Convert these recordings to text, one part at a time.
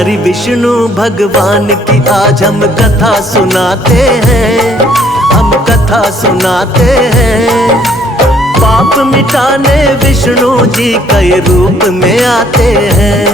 हरि विष्णु भगवान की आज हम कथा सुनाते हैं, हम कथा सुनाते हैं। पाप मिटाने विष्णु जी कई रूप में आते हैं,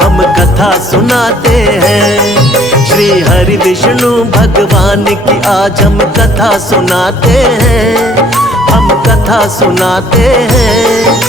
हम कथा सुनाते हैं। श्री हरि विष्णु भगवान की आज हम कथा सुनाते हैं, हम कथा सुनाते हैं।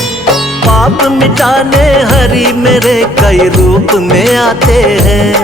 पाप मिटाने हरि मेरे कई रूप में आते हैं,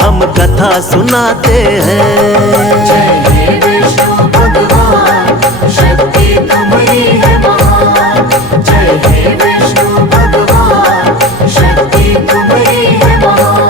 हम कथा सुनाते हैं। जय हे विष्णु भगवान, शक्ति तुम्हारी है महान। जय हे विष्णु भगवान, शक्ति तुम्हारी है महान।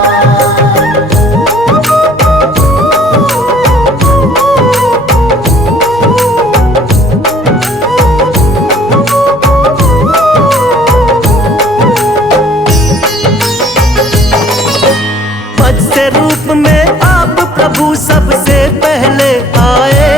मत्स्य रूप में आप प्रभु सबसे पहले आए,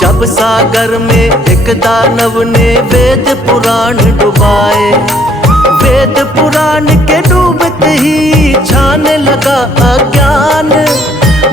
जब सागर में एक दानव ने वेद पुराण डुबाए। वेद पुराण के डूबते ही छाने लगा अज्ञान,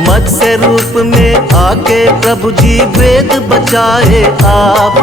मत्स्य रूप में आके प्रभु जी वेद बचाए आप।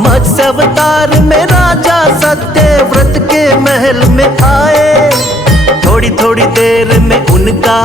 मत्स्य अवतार में राजा सत्यव्रत के महल में आए, थोड़ी थोड़ी देर में उनका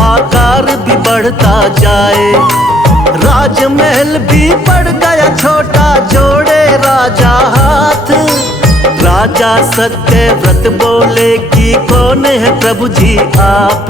आकार भी बढ़ता जाए। राजमहल भी बढ़ गया छोटा, जोड़े राजा हाथ। राजा सत्यव्रत बोले कि कौन है प्रभु जी आप।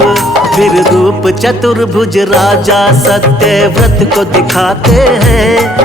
फिर रूप चतुर्भुज राजा सत्यव्रत को दिखाते हैं,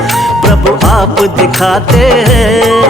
प्रभु आप दिखाते हैं।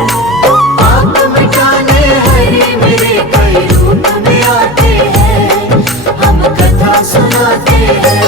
पाप मिटाने हरि मेरे कई रूप में आते हैं, हम कथा सुनाते हैं।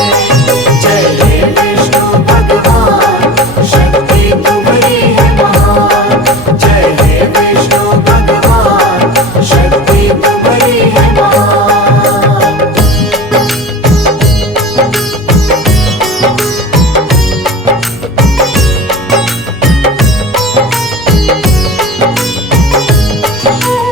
जय हे विष्णु भगवान, शक्ति तुम्हारी है महान। जय हे विष्णु भगवान, शक्ति तुम्हारी है महान।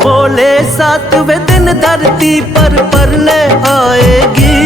बोले सातवें दिन धरती पर प्रलय आएगी,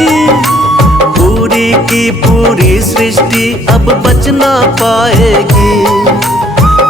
पूरी की पूरी सृष्टि अब बच ना पाएगी।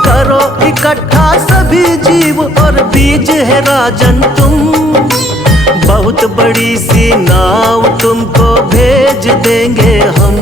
करो इकट्ठा सभी जीव और बीज है राजन तुम, बहुत बड़ी सी नाव तुमको भेज देंगे हम।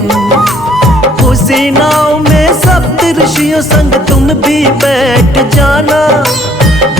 उसी नाव में सप्त ऋषियों संग तुम भी बैठ जाना,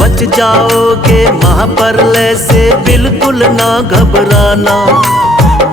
बच जाओगे महाप्रलय से बिल्कुल ना घबराना।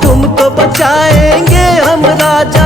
तुमको बचाएंगे हम राजा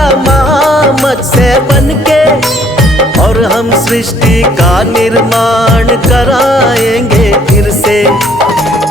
मत्स्य बनके, और हम सृष्टि का निर्माण कराएंगे फिर से।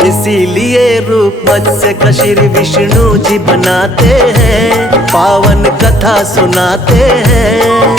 इसीलिए रूप मत्स्य का श्री विष्णु जी बनाते हैं, पावन कथा सुनाते हैं।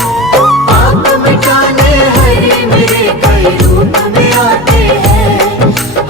पाप मिटाने हरि मेरे कई रूप में आते हैं,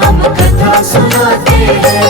हम कथा सुनाते हैं।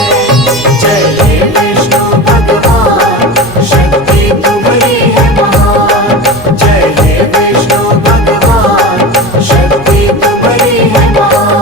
जय हे विष्णु भगवान, शक्ति तुम्हारी है महान। जय हे विष्णु भगवान, शक्ति तुम्हारी है महान।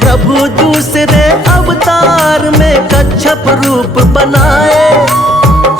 प्रभु दूसरे अवतार में कच्छप रूप बनाए,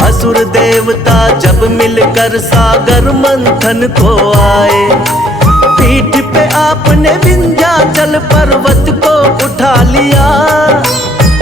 असुर देवता जब मिलकर सागर मंथन को आए। पीठ पे आपने विंध्याचल पर्वत को उठा लिया,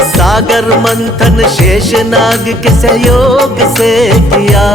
सागर मंथन शेषनाग के सहयोग से किया।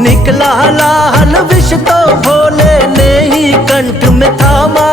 निकला हलाहल विष तो भोले ने ही कंठ में थामा,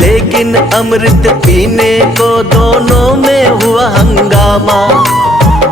लेकिन अमृत पीने को दोनों में हुआ हंगामा।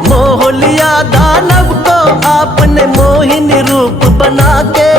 मोह लिया दानव को आपने मोहिनी रूप बना के,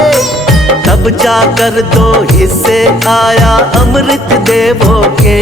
तब जाकर दो हिस्से आया अमृत देवों के।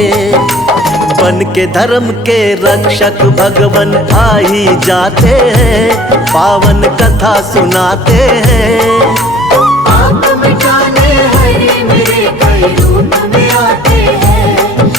बन के धर्म के रक्षक भगवन आ ही जाते हैं, पावन कथा सुनाते हैं। पाप मिटाने हरि मेरे कई रूप में आते हैं,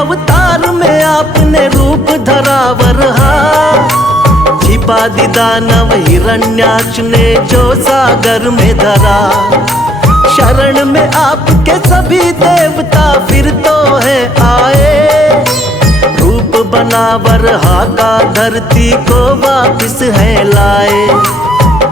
अवतार में आपने रूप धरा वरहा, छिपा दी दानव हिरण्याक्ष ने जो सागर में धरा। शरण में आपके सभी देवता फिर तो है आए, रूप बना वरहा का धरती को वापिस है लाए।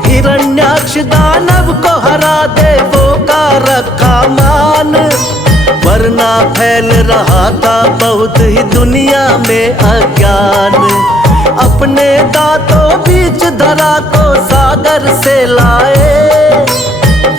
हिरण्याक्ष दानव को हरा देवों का रखा मान, वरना फैल रहा था बहुत ही दुनिया में अज्ञान। अपने दांतों बीच धरा को सागर से लाए,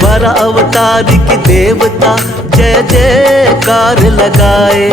वर अवतार की देवता जय जयकार लगाए।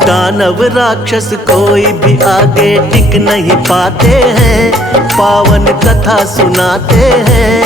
दानव राक्षस कोई भी आगे टिक नहीं पाते हैं, पावन कथा सुनाते हैं।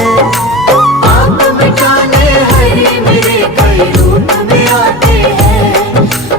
आप मिटाने हरे मेरे कई रूप में आते हैं,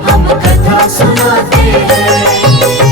हम कथा सुनाते हैं।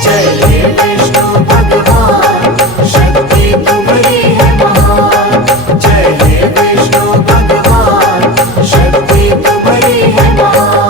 जय हे विष्णु भगवान, शक्ति तुम्हारी है महान। जय हे विष्णु भगवान, शक्ति तुम्हारी है महान।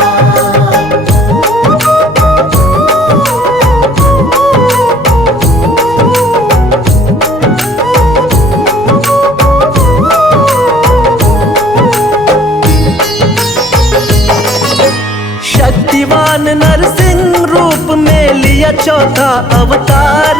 शक्तिवान नरसिंह रूप में लिया चौथा अवतार,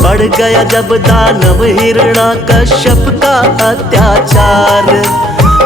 बढ़ गया जब दानव हिरण्याकश्यप का अत्याचार।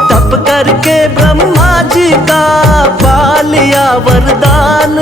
तप करके ब्रह्मा जी का पा लिया वरदान,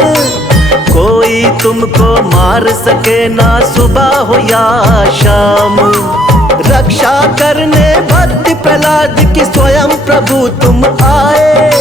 कोई तुमको मार सके ना सुबह हो या शाम। रक्षा करने भक्त प्रहलाद की स्वयं प्रभु तुम आए,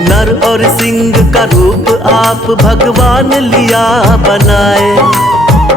नर और सिंह का रूप आप भगवान लिया बनाए।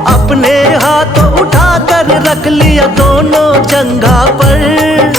अपने हाथों उठाकर रख लिया दोनों जंघा पर,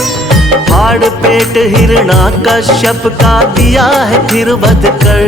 फाड़ पेट हिरण्याकश्यप का दिया है फिर वध कर।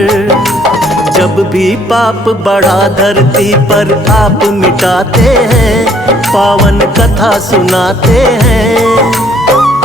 जब भी पाप बढ़ा धरती पर आप मिटाते हैं, पावन कथा सुनाते हैं।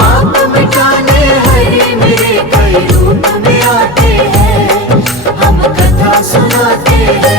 आप मिटाने हरे मेरे कई रूप में आते हैं, हम कथा सुनाते हैं।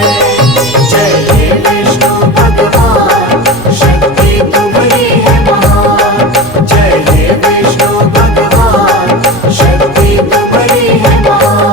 जय हे विष्णु भगवान, शक्ति तुम्हारी है महान। जय हे विष्णु भगवान, शक्ति तुम्हारी है महान।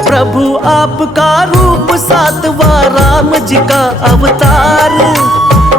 प्रभु आपका रूप सातवां राम जी का अवतार,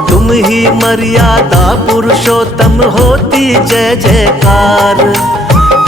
तुम ही मर्यादा पुरुषोत्तम होती जय जयकार।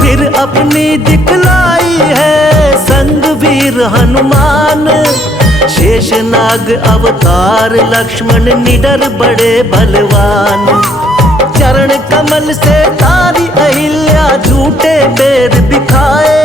फिर अपनी दिखलाई है संग वीर हनुमान, शेषनाग अवतार लक्ष्मण निडर बड़े बलवान। चरण कमल से तारी अहिल्या झूठे बेर बिखाए,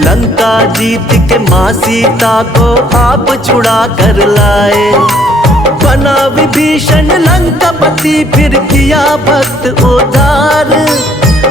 लंका जीत के माँ सीता को आप छुड़ा कर लाए। बना विभीषण लंकापति फिर किया भक्त उद्धार,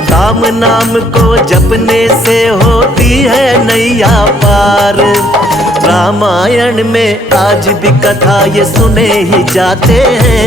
राम नाम को जपने से होती है नैया पार। रामायण में आज भी कथा ये सुने ही जाते हैं,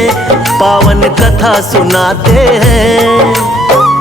पावन कथा सुनाते हैं।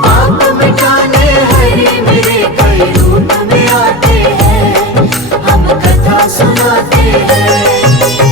आप मिटाने हरे मेरे कई रूप में आते हैं, हम कथा सुनाते हैं।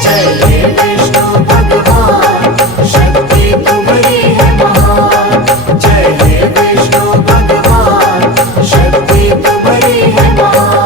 जय हे विष्णु भगवान, शक्ति तुम्हारी है महान। जय हे विष्णु भगवान, शक्ति तुम्हारी है महान।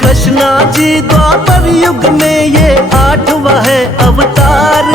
कृष्णा जी द्वापर युग में ये 8वां है अवतार,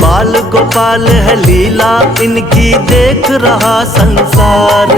बाल गोपाल है लीला इनकी देख रहा संसार।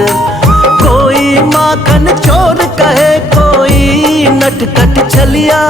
कोई माखन चोर कहे कोई नटखट छलिया,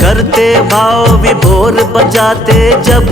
करते भाव विभोर बजाते जब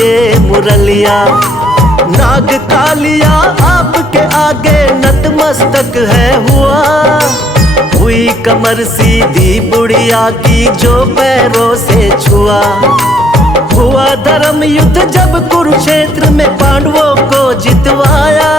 ये मुरलिया। नाग कालिया आपके आगे नतमस्तक है हुआ, हुई कमर सीधी बुढ़िया की जो पैरों से छुआ। हुआ धर्म युद्ध जब कुरुक्षेत्र में पांडवों को जितवाया।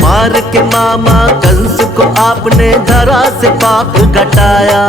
मार के मामा कंस को आपने धरा से पाप घटाया।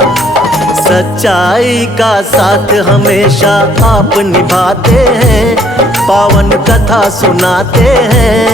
सच्चाई का साथ हमेशा आप निभाते हैं, पावन कथा सुनाते हैं।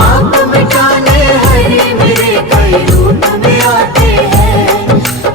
आप मिटाने हरि मेरे कई रूप में आते हैं,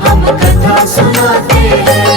हम कथा सुनाते हैं।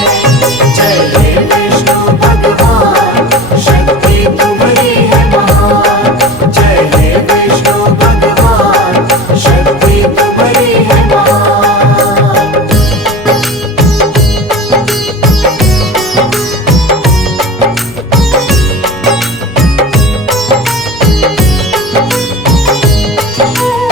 जय हे विष्णु भगवान, शक्ति तुम्हारी है महान। जय हे विष्णु भगवान, शक्ति तुम्हारी है महान।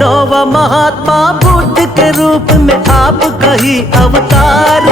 नौवा महात्मा बुद्ध के रूप में आप कही अवतार।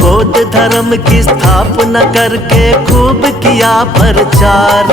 बौद्ध धर्म की स्थापना करके खूब किया प्रचार।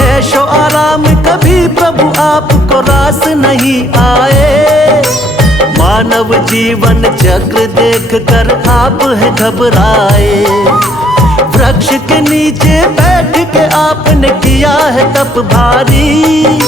ऐशो आराम कभी प्रभु आपको रास नहीं आए। मानव जीवन चक्र देख कर आप है घबराए। वृक्ष के नीचे बैठ के आपने किया है तप भारी।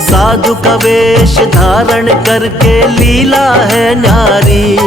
साधु का वेश धारण करके लीला है नारी।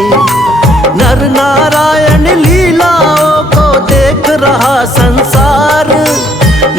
नर नारायण लीलाओं को देख रहा संसार।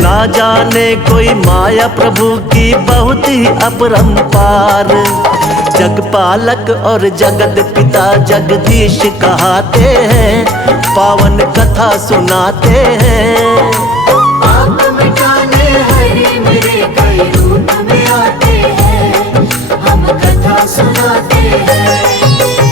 ना जाने कोई माया प्रभु की बहुत ही अपरंपार। जगपालक और जगत पिता जगदीश कहाते हैं, पावन कथा सुनाते हैं। आप मिटाने हरि मेरे कई रूप में आते हैं, हम कथा सुनाते हैं।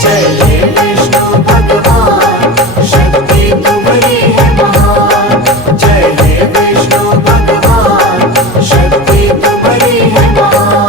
जय हे विष्णु भगवान, शक्ति तुम्हारी है महान। जय हे विष्णु भगवान, शक्ति तुम्हारी है महान।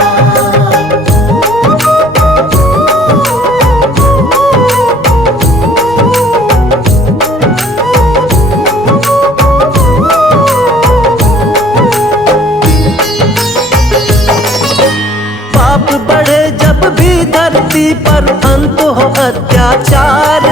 पाप बढ़े जब भी धरती पर अंत हो अत्याचार।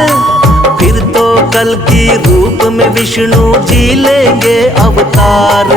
फिर तो कल की रूप में विष्णु जी लेंगे अवतार।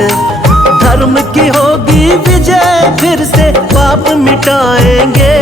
धर्म की होगी विजय, फिर से पाप मिटाएंगे।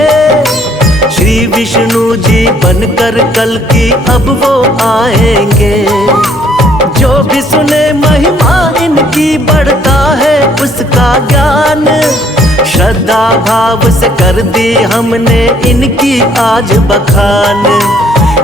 श्री विष्णु जी बनकर कल की अब वो आएंगे। जो भी सुने महिमा इनकी बढ़ता है उसका ज्ञान। श्रद्धा भाव से कर दी हमने इनकी आज बखान।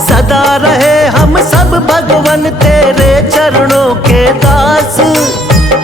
सदा रहे हम सब भगवन तेरे चरणों के दास।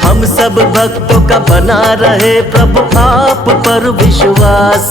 हम सब भक्तों का बना रहे प्रभु आप पर विश्वास।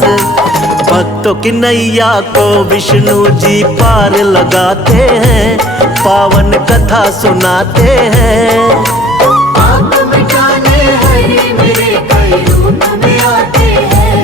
भक्तों की नैया को विष्णु जी पार लगाते हैं, पावन कथा सुनाते हैं। आप मिटाने हरि मेरे कई रूप में आते हैं,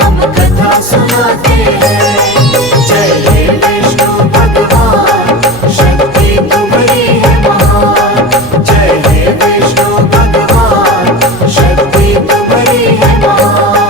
हम कथा सुनाते हैं। जय हे विष्णु भगवान, शक्ति तुम्हारी है महान। जय हे विष्णु भगवान, शक्ति तुम्हारी है महान।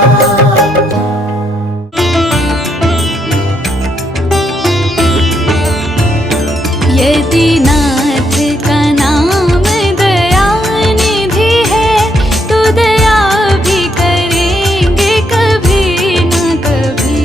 यदि नाथ का नाम दयानिधि है, तो दया भी करेंगे कभी न कभी।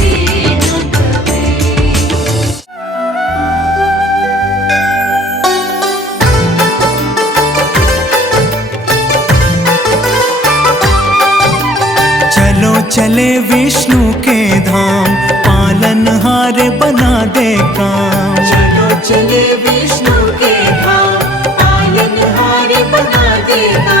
चले विष्णु के धाम, पालनहार बना दे काम। चलो चले विष्णु के धाम, पालनहार बना देगा।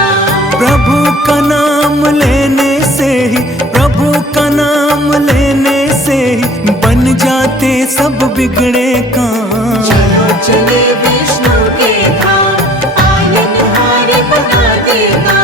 प्रभु का नाम लेने से ही, प्रभु का नाम लेने से ही बन जाते सब बिगड़े काम। चलो चले विष्णु के धाम, पालनहार बना देगा।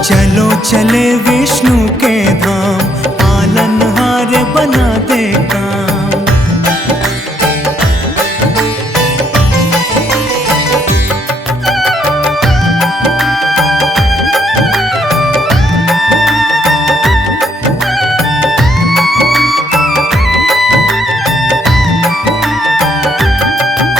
चलो चले विष्णु के धाम, पालनहार बना दे काम।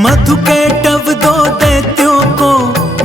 मधु के टव दो दैत्यों को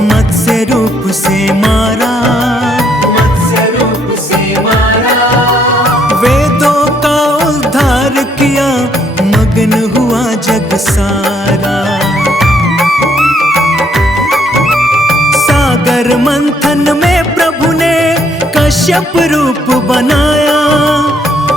मत्स्य रूप से मारा, मत्स्य रूप से मारा। वेदों का उद्धार किया, मगन हुआ जग सारा। सागर मंथन में प्रभु ने कश्यप रूप बनाया,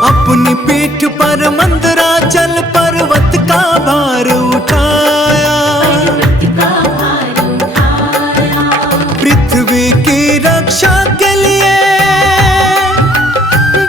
अपनी पीठ पर मंदराचल पर्वत का भार उठाया। पर्वत का भार उठाया। पृथ्वी की रक्षा के लिए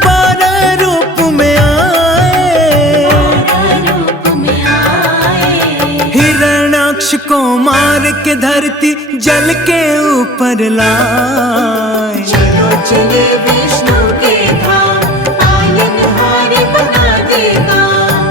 12 रूप में आए, 12 रूप में आए। हिरण्याक्ष को मार के धरती जल के ऊपर लाए। चलो चले विष्णु के धाम, पालनहार बना देगा।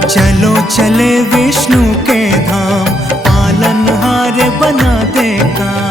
चलो चले विष्णु के धाम, पालनहार बना दे काम।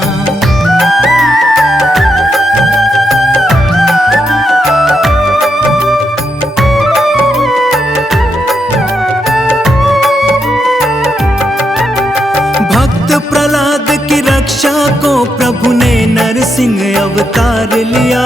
भक्त प्रहलाद की रक्षा को प्रभु ने नरसिंह अवतार लिया।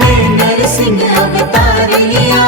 ने नरसिंह अवतार लिया।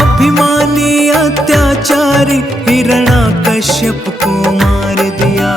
अभिमानी अत्याचारी हिरण्याकश्यप को मार दिया।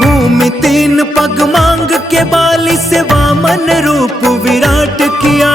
भूमि 3 पग मांग के बाली से वामन रूप विराट किया।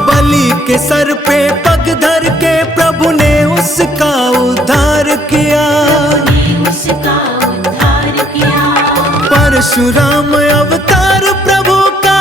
बलि के सर पे पग धर के प्रभु ने उसका उद्धार किया। ने उसका उद्धार किया। परशुराम अवतार प्रभु का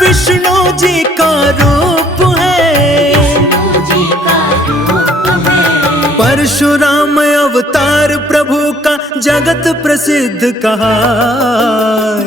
विष्णु जी का रूप है। विष्णु जी का रूप है। परशुराम अवतार प्रभु का जगत प्रसिद्ध कहा।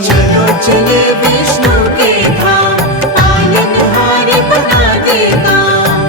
चलो चले विष्णु के धाम, पालनहार बना देगा।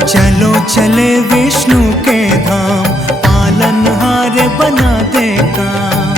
चलो चले विष्णु के धाम, पालनहार बना दे काम।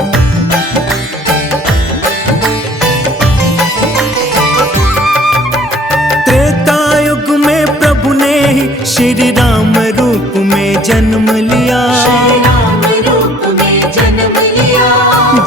त्रेता युग में प्रभु ने ही श्री राम रूप में जन्म लिया। श्री राम रूप में जन्म लिया।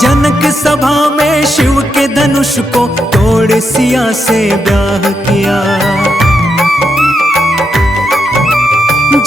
जनक सभा में शिव के धनुष को तोड़ सिया से ब्याह किया।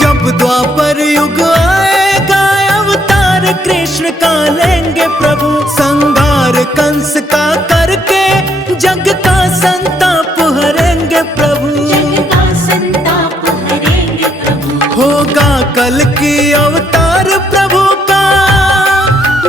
जब द्वापर युग आएगा अवतार कृष्ण का लेंगे प्रभु। संहार कंस का करके जग का संताप हरेंगे प्रभु। जग का संताप हरेंगे प्रभु। होगा कल की अवतार प्रभु का,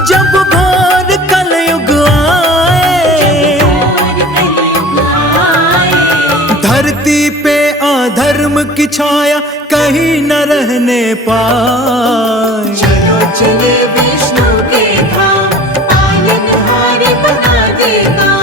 जब घोर कलयुग आए। और कलयुग आए। धरती पे अधर्म की छाया कहीं न रहने पाए। चलो चले विष्णु के धाम, पालनहार बना देगा।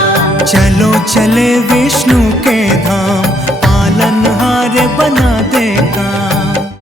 चलो चले विष्णु